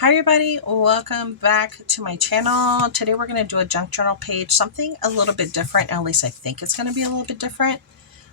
Hi everybody, welcome back to my channel. Today we're going to do a junk journal page, something a little bit different, at least I think it's going to be a little bit different.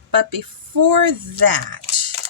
But before that,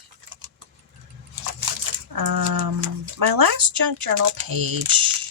my last junk journal page,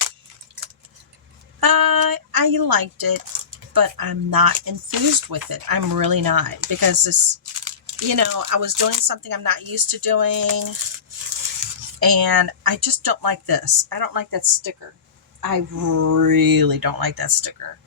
I liked it, but I'm not enthused with it. I'm really not, because this, I was doing something I'm not used to doing. And I just don't like this. I don't like that sticker. I really don't like that sticker.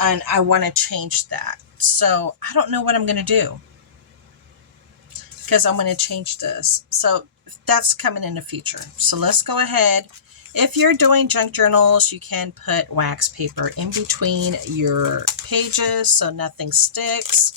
And I want to change that. So I don't know what I'm going to do, because I'm going to change this. So that's coming in the future. So let's go ahead. If you're doing junk journals, you can put wax paper in between your pages so nothing sticks.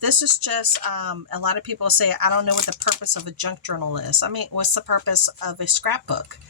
This is just, a lot of people say, I don't know what the purpose of a junk journal is. I mean, what's the purpose of a scrapbook?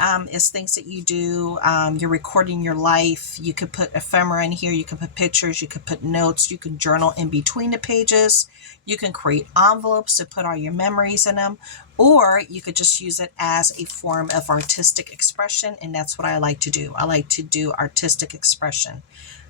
It's things that you do. You're recording your life. You could put ephemera in here. You could put pictures. You could put notes. You can journal in between the pages. You can create envelopes to put all your memories in them. Or you could just use it as a form of artistic expression. And that's what I like to do. I like to do artistic expression.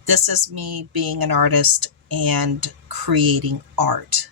This is me being an artist and creating art,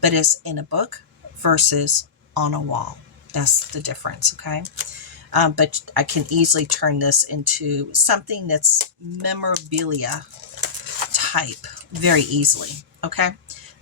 but it's in a book versus on a wall. That's the difference, okay? But I can easily turn this into something that's memorabilia type very easily, okay?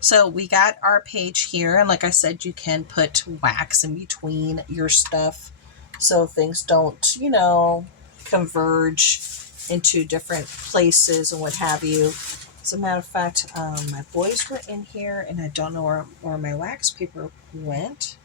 So we got our page here, and like I said, you can put wax in between your stuff so things don't, converge into different places and what have you. As a matter of fact, my boys were in here, and I don't know where my wax paper went.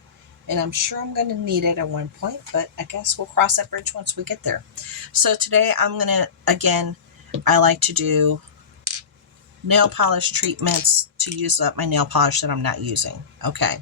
And I'm sure I'm going to need it at one point, but I guess we'll cross that bridge once we get there. So today I'm going to, again, I like to do nail polish treatments to use up my nail polish that I'm not using. Okay.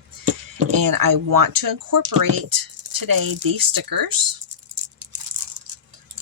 And I want to incorporate today these stickers.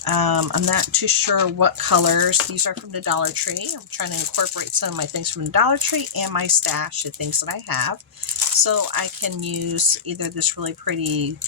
I'm not too sure what colors. These are from the Dollar Tree. I'm trying to incorporate some of my things from the Dollar Tree and my stash of things that I have. So I can use either this really pretty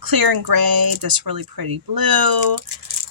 clear and gray, this really pretty blue,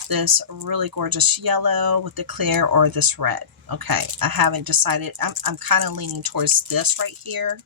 this really gorgeous yellow with the clear, or this red. Okay, I haven't decided. I'm kind of leaning towards this right here.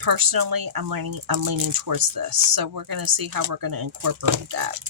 Personally, I'm leaning towards this. So we're going to see how we're going to incorporate that.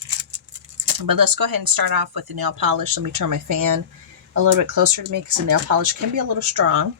But let's go ahead and start off with the nail polish. Let me turn my fan a little bit closer to me, because the nail polish can be a little strong.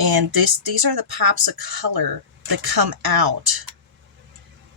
And these are the pops of color that come out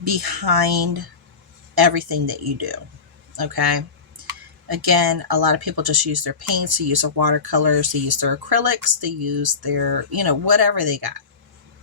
behind everything that you do. Okay. Again, a lot of people just use their paints. They use their watercolors. They use their acrylics. They use their, whatever they got.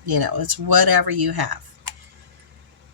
It's whatever you have.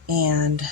And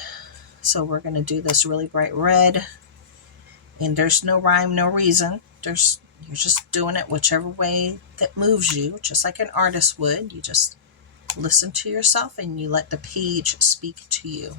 so we're going to do this really bright red. And there's no rhyme, no reason. You're just doing it whichever way that moves you, just like an artist would. You just listen to yourself and you let the page speak to you.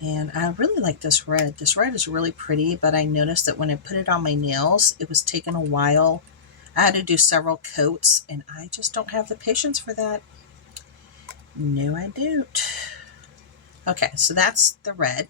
And I really like this red. This red is really pretty, but I noticed that when I put it on my nails, it was taking a while. I had to do several coats, and I just don't have the patience for that. No, I don't. Okay, so that's the red.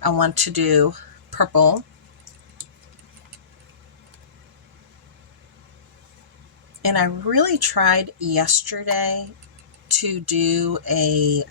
I want to do purple. And I really tried yesterday to do a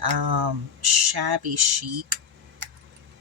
shabby chic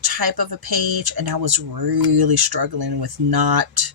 type of a page, and I was really struggling with not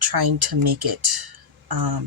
trying to make it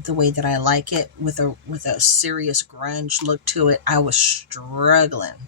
the way that I like it, with a serious grunge look to it. I was struggling.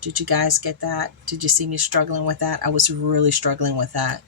Did you guys get that? Did you see me struggling with that? I was really struggling with that.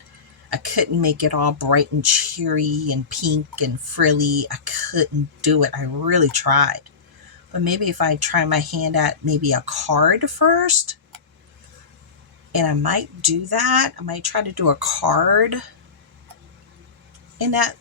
I couldn't make it all bright and cheery and pink and frilly. I couldn't do it. I really tried. But maybe if I try my hand at maybe a card first, and I might do that. I might try to do a card in that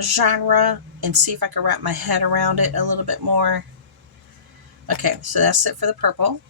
genre and see if I can wrap my head around it a little bit more. Okay, so that's it for the purple.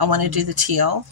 I want to do the teal.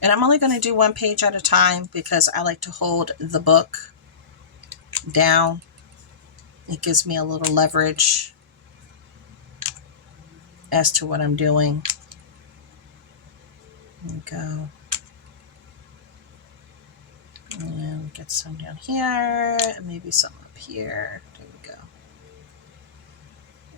And I'm only going to do one page at a time, because I like to hold the book down It gives me a little leverage as to what I'm doing. There we go. And get some down here, and maybe some up here. There we go.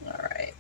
All right.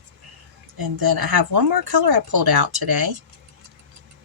And then I have one more color I pulled out today.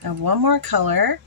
I have one more color,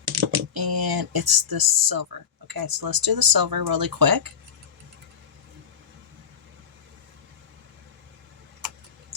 and it's the silver. Okay, so let's do the silver really quick.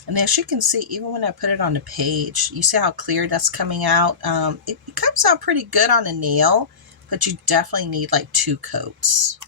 And as you can see, even when I put it on the page, you see how clear that's coming out? It comes out pretty good on a nail, but you definitely need like 2 coats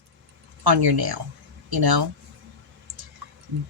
on your nail, you know?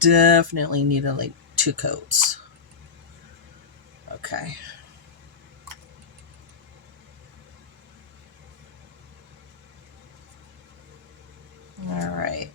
Definitely need like 2 coats. Okay. All right.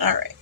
All right.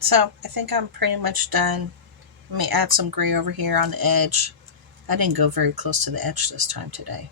So I think I'm pretty much done. Let me add some gray over here on the edge. I didn't go very close to the edge this time today.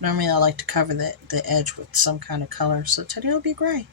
Normally I like to cover the edge with some kind of color, so today will be gray.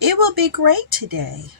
It will be great today.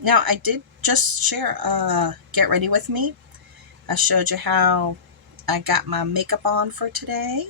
Now I did just share Get Ready With Me. I showed you how I got my makeup on for today,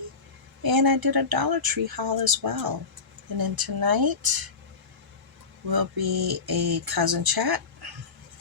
and I did a Dollar Tree haul as well. And then tonight will be a cousin chat.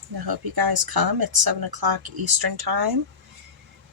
And I hope you guys come. It's 7 o'clock Eastern Time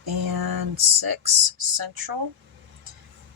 and 6 Central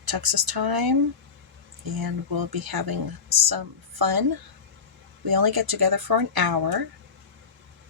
Texas Time, and we'll be having some fun. We only get together for an hour,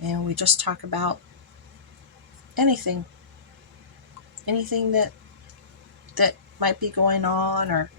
and we just talk about anything that might be going on, or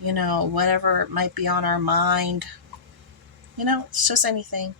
you know, whatever might be on our mind. You know, it's just anything.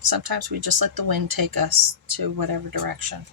Sometimes we just let the wind take us to whatever direction.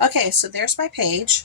Okay, so there's my page.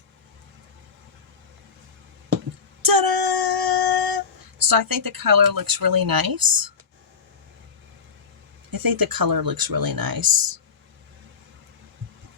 Ta-da! So I think the color looks really nice.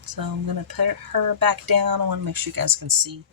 So I'm going to put her back down. I want to make sure you guys can see.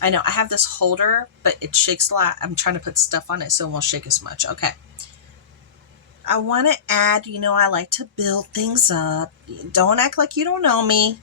I know I have this holder, but it shakes a lot. I'm trying to put stuff on it so it won't shake as much. Okay. I want to add, you know, I like to build things up. Don't act like you don't know me.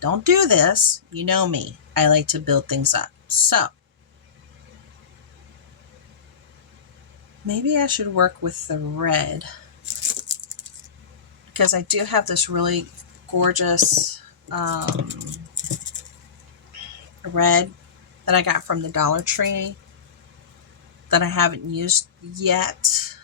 Don't do this. You know me. I like to build things up. So maybe I should work with the red, because I do have this really gorgeous red that I got from the Dollar Tree that I haven't used yet.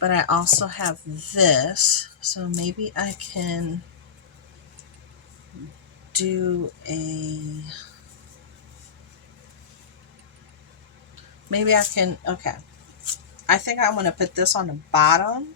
But I also have this, so maybe I can do okay. I think I'm going to put this on the bottom,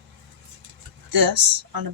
this one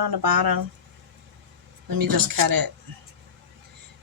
on the bottom. Let me just cut it,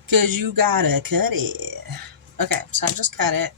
because you gotta cut it. Okay, so I just cut it.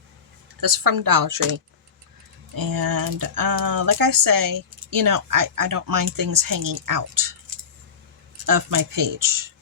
This is from Dollar Tree. And like I say, you know, I don't mind things hanging out of my page,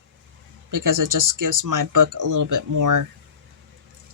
because it just gives my book a little bit more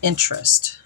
interest.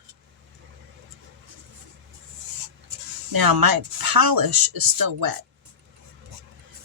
Now my polish is still wet,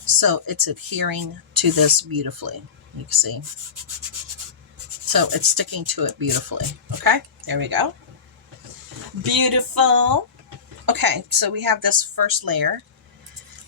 so it's adhering to this beautifully. You can see. So it's sticking to it beautifully. Okay, there we go. Beautiful. Okay, so we have this first layer,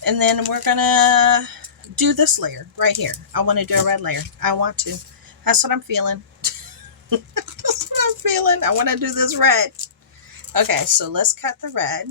and then we're gonna do this layer right here. I want to do a red layer. That's what I'm feeling. That's what I'm feeling. I want to do this red. Okay, so let's cut the red.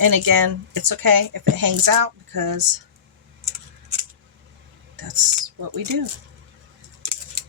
And again, it's okay if it hangs out, because that's what we do.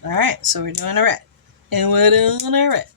All right, so we're doing a red. And we're doing a red.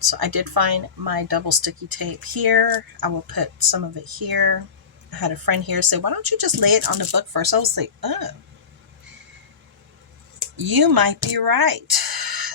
So I did find my double sticky tape here. I will put some of it here. I had a friend here say, why don't you just lay it on the book first? I was like, oh, you might be right.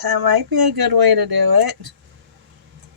That might be a good way to do it,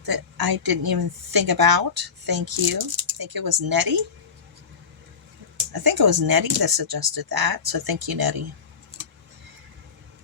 that I didn't even think about. Thank you. I think it was Nettie. I think it was Nettie that suggested that. So thank you, Nettie.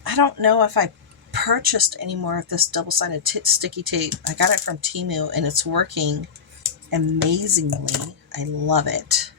I don't know if I purchased any more of this double-sided sticky tape. I got it from Temu and it's working amazingly. I love it.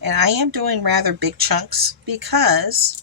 And I am doing rather big chunks because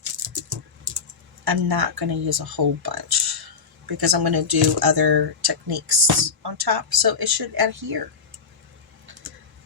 I'm not going to use a whole bunch because I'm going to do other techniques on top, so it should adhere.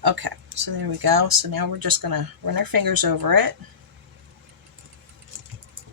Okay, so there we go. So now we're just going to run our fingers over it.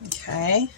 Okay.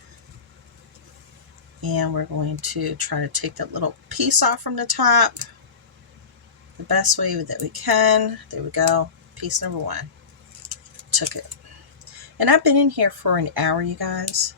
And we're going to try to take that little piece off from the top the best way that we can. There we go. Piece number one. Took it. And I've been in here for an hour, you guys.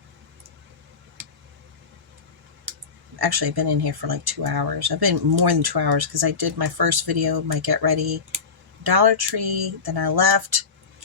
Actually, I've been in here for like 2 hours. I've been more than 2 hours because I did my first video, my get ready, Dollar Tree. Then I left.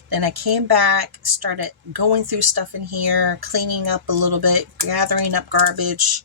Then I came back, started going through stuff in here, cleaning up a little bit, gathering up garbage.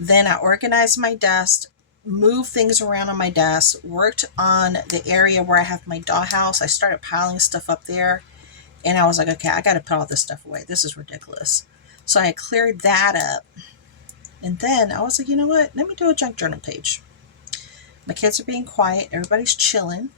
Then I organized my desk, moved things around on my desk, worked on the area where I have my dollhouse. I started piling stuff up there. And I was like, okay, I got to put all this stuff away. This is ridiculous. So I cleared that up. And then I was like, you know what? Let me do a junk journal page. My kids are being quiet. Everybody's chilling.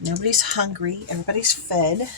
Nobody's hungry. Everybody's fed.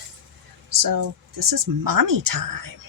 So this is mommy time.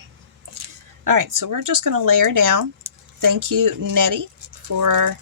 All right, so we're just going to lay her down. Thank you, Nettie, for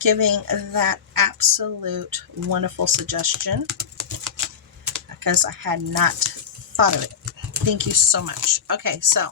giving that absolute wonderful suggestion because I had not thought of it. Thank you so much. Okay, so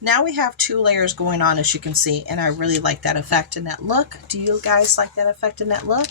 now we have 2 layers going on, as you can see, and I really like that effect and that look. Do you guys like that effect and that look?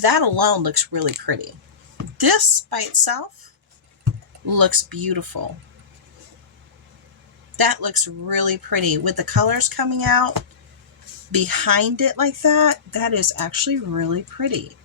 That alone looks really pretty. This by itself looks beautiful. That looks really pretty with the colors coming out behind it like that. That is actually really pretty.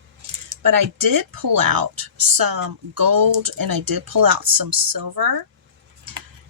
But I did pull out some gold and I did pull out some silver.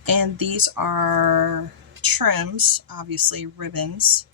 And these are trims, obviously ribbons.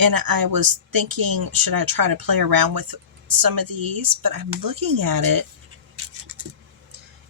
And I was thinking, should I try to play around with some of these? But I'm looking at it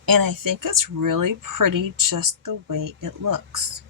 and I think it's really pretty just the way it looks.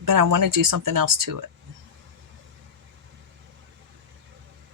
But I want to do something else to it.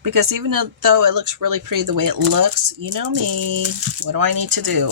Because even though it looks really pretty the way it looks, you know me, what do I need to do?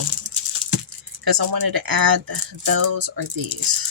Because I wanted to add those or these.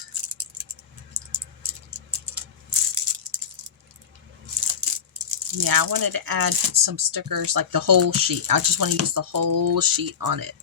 Yeah, I wanted to add some stickers, like the whole sheet. I just want to use the whole sheet on it.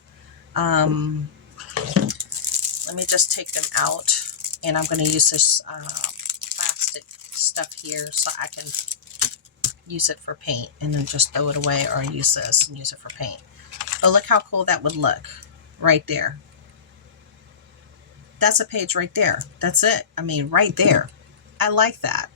Let me just take them out. And I'm going to use this plastic stuff here so I can use it for paint. And then just throw it away, or use this and use it for paint. But look how cool that would look right there. That's a page right there. That's it. I mean, right there. I like that.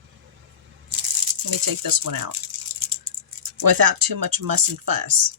Let me take this one out without too much muss and fuss.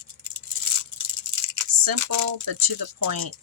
Simple, but to the point.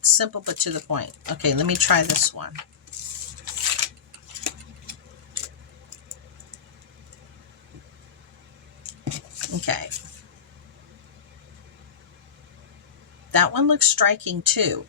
Simple, but to the point. Okay, let me try this one. Okay. That one looks striking too.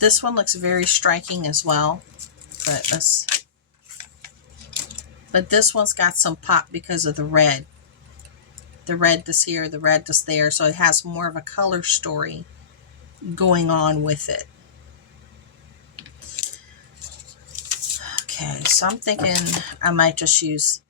This one looks very striking as well. But this one's got some pop because of the red. The red that's here, the red that's there. So it has more of a color story going on with it. Okay, so I'm thinking I might just use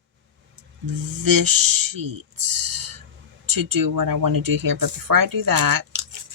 this sheet to do what I want to do here. But before I do that,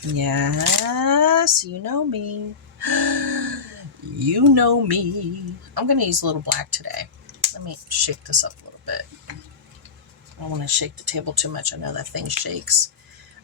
yes, you know me. You know me. I'm going to use a little black today. Let me shake this up a little bit. I don't want to shake the table too much. I know that thing shakes.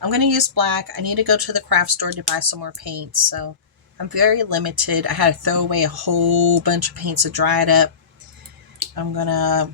I'm going to use black. I need to go to the craft store to buy some more paint. So I'm very limited. I had to throw away a whole bunch of paints that dried up. I'm going to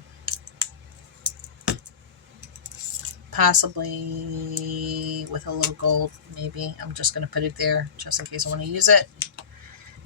possibly with a little gold, maybe. I'm just going to put it there just in case I want to use it.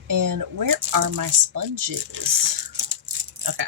And where are my sponges? Okay.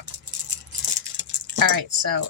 All right. So,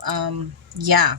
yeah.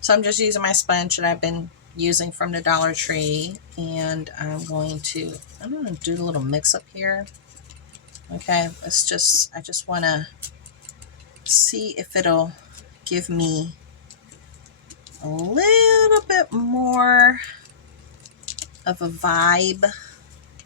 So I'm just using my sponge that I've been using from the Dollar Tree, and I'm going to do a little mix up here. Okay, I just want to see if it'll give me a little bit more of a vibe.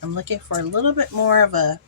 I'm looking for a little bit more of a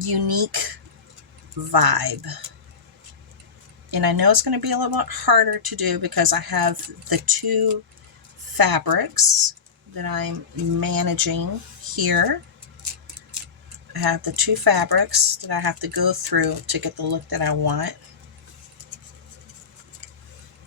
unique vibe. And I know it's going to be a little bit harder to do because I have the two fabrics that I'm managing here. I have the two fabrics that I have to go through to get the look that I want.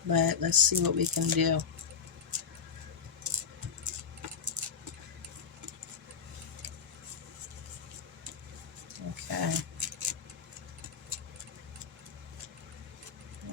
But let's see what we can do. Okay.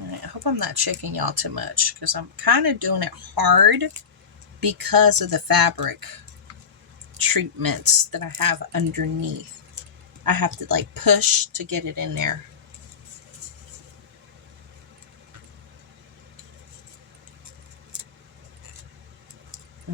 All right, I hope I'm not shaking y'all too much because I'm kind of doing it hard because of the fabric treatments that I have underneath. I have to like push to get it in there.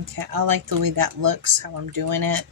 Okay, I like the way that looks, how I'm doing it.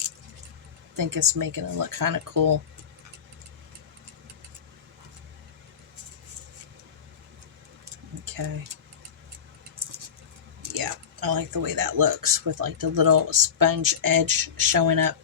I think it's making it look kind of cool. Okay. Yeah, I like the way that looks with like the little sponge edge showing up.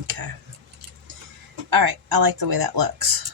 Okay. All right, I like the way that looks.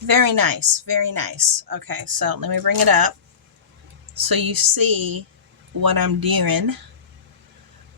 Very nice, very nice. Okay, so let me bring it up so you see what I'm doing.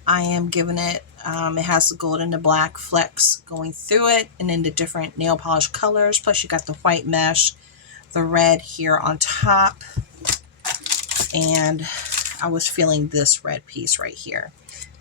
I am giving it, it has the gold and the black flecks going through it, and then the different nail polish colors. Plus you got the white mesh, the red here on top. And I was feeling this red piece right here.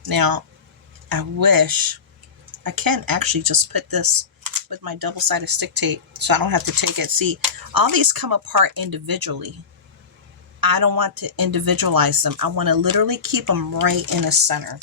Now, I wish I can actually just put this with my double-sided stick tape so I don't have to take it. See, all these come apart individually. I don't want to individualize them. I want to literally keep them right in the center,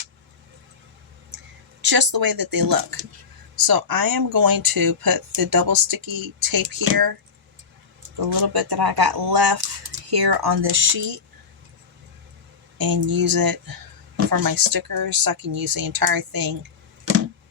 just the way that they look. So I am going to put the double sticky tape here, the little bit that I got left here on this sheet, and use it for my stickers so I can use the entire thing,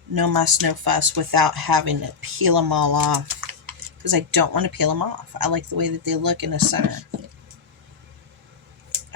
no muss, no fuss, without having to peel them all off, because I don't want to peel them off. I like the way that they look in the center.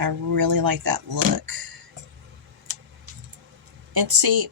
I really like that look. And see,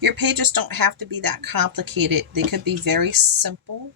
your pages don't have to be that complicated. They could be very simple,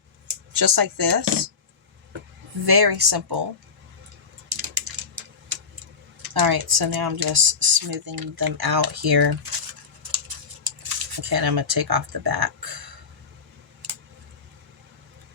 just like this. Very simple. All right, so now I'm just smoothing them out here. Okay, and I'm going to take off the back.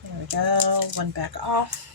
There we go. One back off.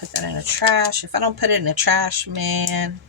Put that in the trash. If I don't put it in the trash, man,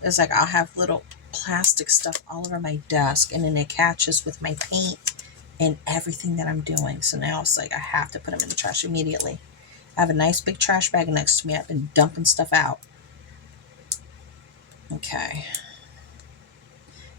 it's like I'll have little plastic stuff all over my desk, and then it catches with my paint and everything that I'm doing. So now it's like I have to put them in the trash immediately. I have a nice big trash bag next to me. I've been dumping stuff out. Okay.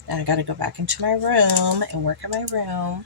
Now I got to go back into my room and work in my room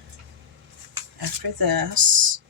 after this.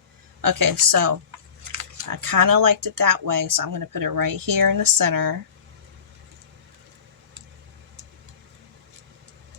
Okay, so I kind of liked it that way, so I'm going to put it right here in the center.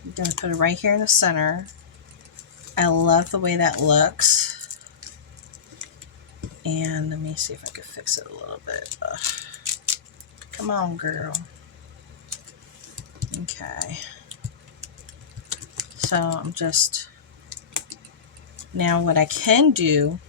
I'm going to put it right here in the center. I love the way that looks. And let me see if I can fix it a little bit. Come on, girl. Okay. So I'm just, now what I can do,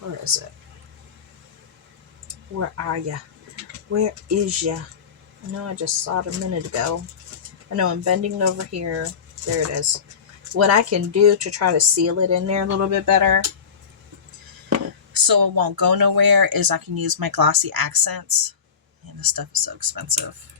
where is it? Where are ya? Where is ya? I know I just saw it a minute ago. I know I'm bending over here. There it is. What I can do to try to seal it in there a little bit better so it won't go nowhere is I can use my glossy accents. And this stuff is so expensive.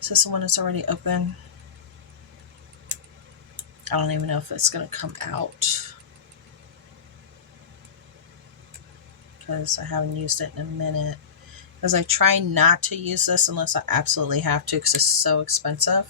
Is this the one that's already open? I don't even know if it's going to come out, because I haven't used it in a minute. Because I try not to use this unless I absolutely have to, because it's so expensive.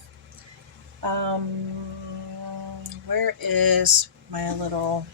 Where is my little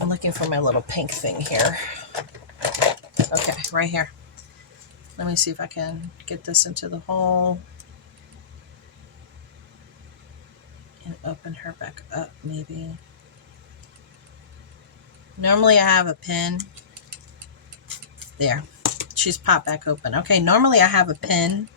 I'm looking for my little pink thing here. Okay, right here. Let me see if I can get this into the hole and open her back up maybe. Normally I have a pin. There. She's popped back open. Okay, normally I have a pin,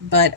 but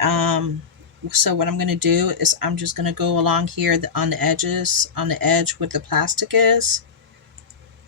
so what I'm going to do is I'm just going to go along here on the edges, on the edge where the plastic is,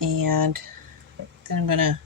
and then I'm going to,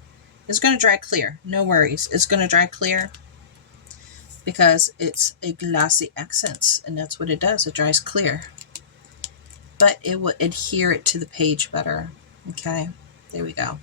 it's going to dry clear. No worries. It's going to dry clear because it's a glossy accents, and that's what it does. It dries clear. But it will adhere it to the page better. Okay, there we go.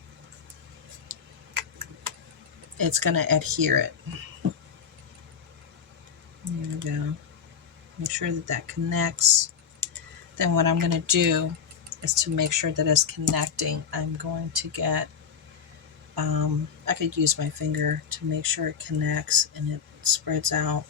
It's going to adhere it. There we go. Make sure that that connects. Then what I'm going to do is to make sure that it's connecting, I'm going to get, I could use my finger to make sure it connects and it spreads out.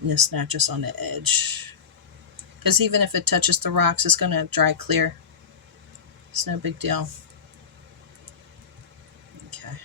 And it's not just on the edge. Because even if it touches the rocks, it's going to dry clear. It's no big deal. Okay.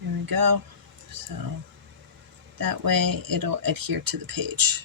Here we go. So that way it'll adhere to the page.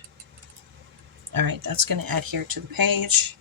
All right, that's going to adhere to the page.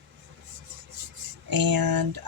And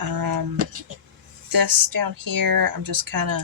this down here, I'm just kind of,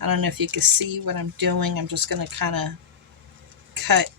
I don't know if you can see what I'm doing. I'm just going to kind of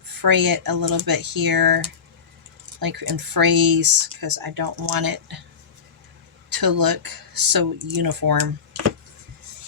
fray it a little bit here, like in phrase, because I don't want it to look so uniform.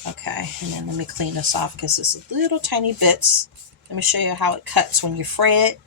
Okay, and then let me clean this off because this is little tiny bits. Let me show you how it cuts when you fray it.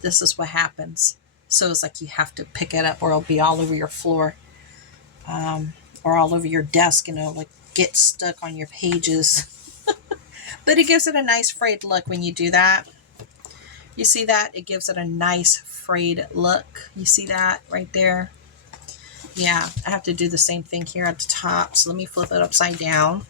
This is what happens. So it's like you have to pick it up or it'll be all over your floor, or all over your desk, and it'll like get stuck on your pages. But it gives it a nice frayed look when you do that. You see that? It gives it a nice frayed look. You see that right there? Yeah, I have to do the same thing here at the top. So let me flip it upside down.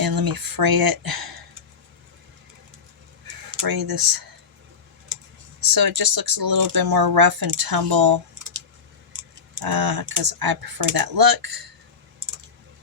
And let me fray it. Fray this. So it just looks a little bit more rough and tumble. Because I prefer that look.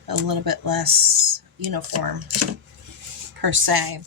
A little bit less uniform, per se.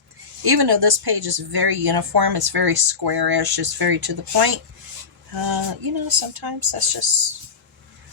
Even though this page is very uniform, it's very squarish, it's very to the point. You know, sometimes that's just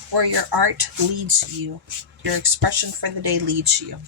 where your art leads you. Your expression for the day leads you.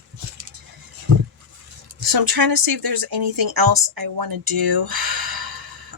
So I'm trying to see if there's anything else I want to do.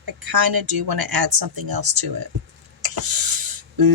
I kind of do want to add something else to it. Let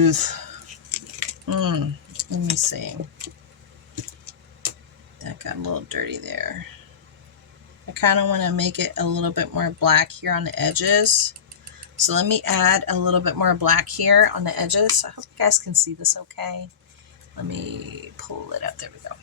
me see. That got a little dirty there. I kind of want to make it a little bit more black here on the edges. So let me add a little bit more black here on the edges. I hope you guys can see this okay. Let me pull it up. There we go.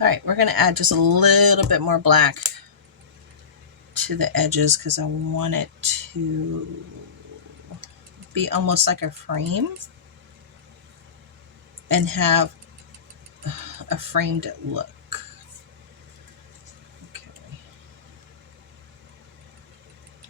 All right, we're going to add just a little bit more black to the edges because I want it to be almost like a frame and have a framed look. Okay.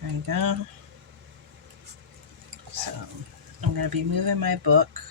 There you go. So I'm going to be moving my book.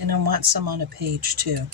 And I want some on the page too.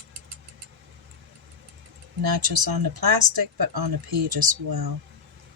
Not just on the plastic, but on the page as well.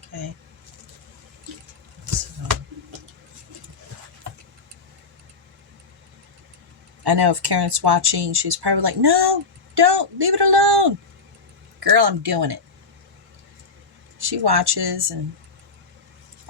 Okay. So I know if Karen's watching, she's probably like, no, don't, leave it alone. Girl, I'm doing it. She watches, and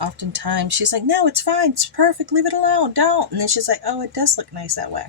oftentimes she's like, no, it's fine, it's perfect, leave it alone, don't. And then she's like, oh, it does look nice that way.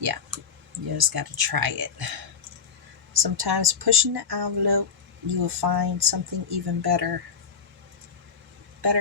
Yeah, you just got to try it. Sometimes pushing the envelope, you will find something even better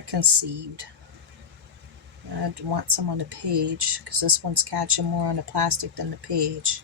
conceived. I want some on the page because this one's catching more on the plastic than the page.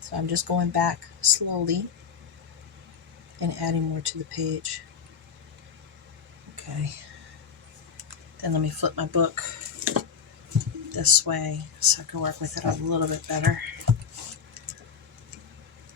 So I'm just going back slowly and adding more to the page. Okay. Then let me flip my book this way so I can work with it a little bit better.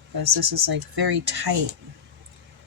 Because this is like very tight.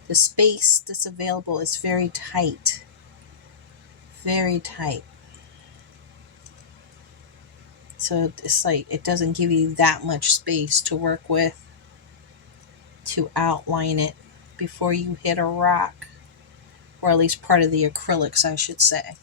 The space that's available is very tight. Very tight. So it's like it doesn't give you that much space to work with to outline it before you hit a rock, or at least part of the acrylics, I should say.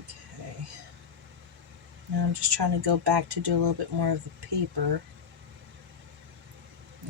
Okay. Now I'm just trying to go back to do a little bit more of the paper.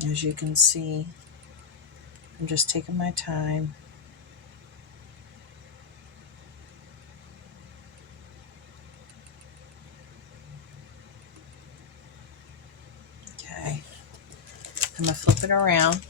As you can see, I'm just taking my time. Okay. I'm going to flip it around,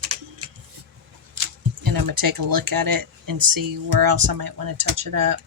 and I'm going to take a look at it and see where else I might want to touch it up.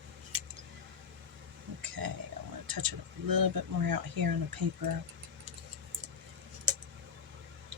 Okay, I want to touch it up a little bit more out here on the paper.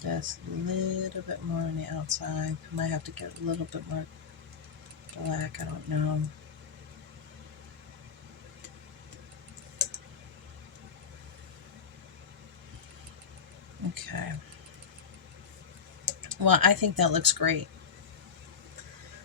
Just a little bit more on the outside. I might have to get a little bit more black, I don't know. Okay. Well, I think that looks great.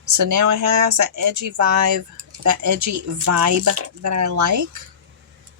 So now it has that edgy vibe that I like.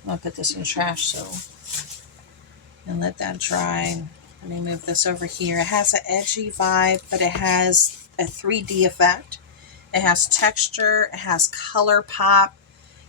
I'm gonna put this in the trash and let that dry. Let me move this over here. It has an edgy vibe, but it has a 3D effect. It has texture. It has color pop.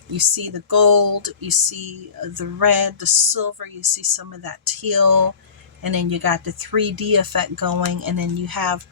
You see the gold. You see the red, the silver. You see some of that teal. And then you got the 3D effect going. And then you have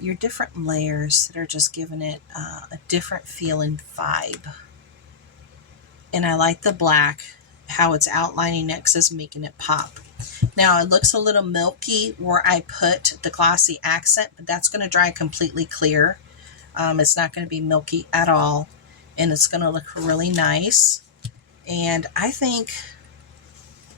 your different layers that are just giving it a different feeling vibe. And I like the black, how it's outlining it, 'cause it's making it pop. Now it looks a little milky where I put the glossy accent, but that's going to dry completely clear. It's not going to be milky at all, and it's going to look really nice. And I think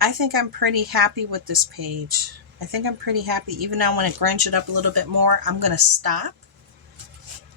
I'm pretty happy with this page. I think I'm pretty happy. Even though I want to grunge it up a little bit more, I'm going to stop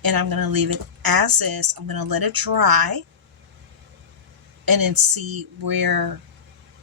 and I'm going to leave it as is. I'm going to let it dry and then see where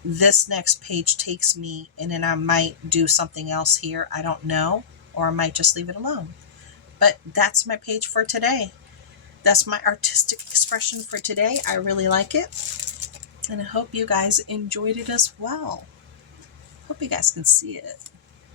this next page takes me, and then I might do something else here. I don't know, or I might just leave it alone. But that's my page for today. That's my artistic expression for today. I really like it, and I hope you guys enjoyed it as well. Hope you guys can see it.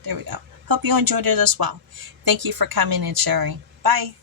There we go. Hope you enjoyed it as well. Thank you for coming and sharing. Bye.